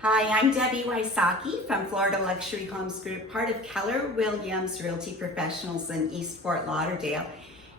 Hi, I'm Debbie Wysocki from Florida Luxury Homes Group, part of Keller Williams Realty Professionals in East Fort Lauderdale.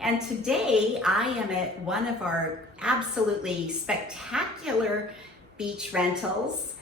And today I am at one of our absolutely spectacular beach rentals.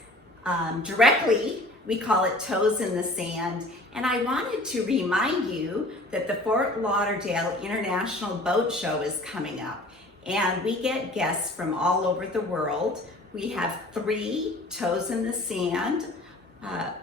Directly, we call it Toes in the Sand. And I wanted to remind you that the Fort Lauderdale International Boat Show is coming up. And we get guests from all over the world. We have 3 Toes in the Sand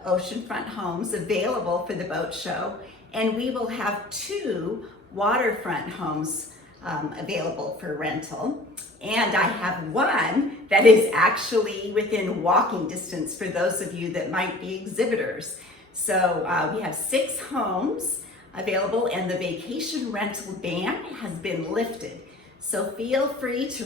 oceanfront homes available for the boat show, and we will have 2 waterfront homes available for rental. And I have one that is actually within walking distance for those of you that might be exhibitors. So we have 6 homes available, and the vacation rental ban has been lifted. So feel free to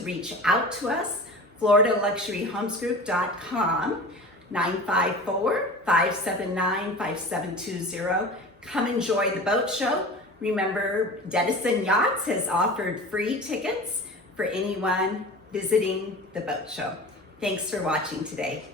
reach out to us, FloridaLuxuryHomesGroup.com, 954-579-5720. Come enjoy the boat show. Remember, Dedison Yachts has offered free tickets for anyone visiting the boat show. Thanks for watching today.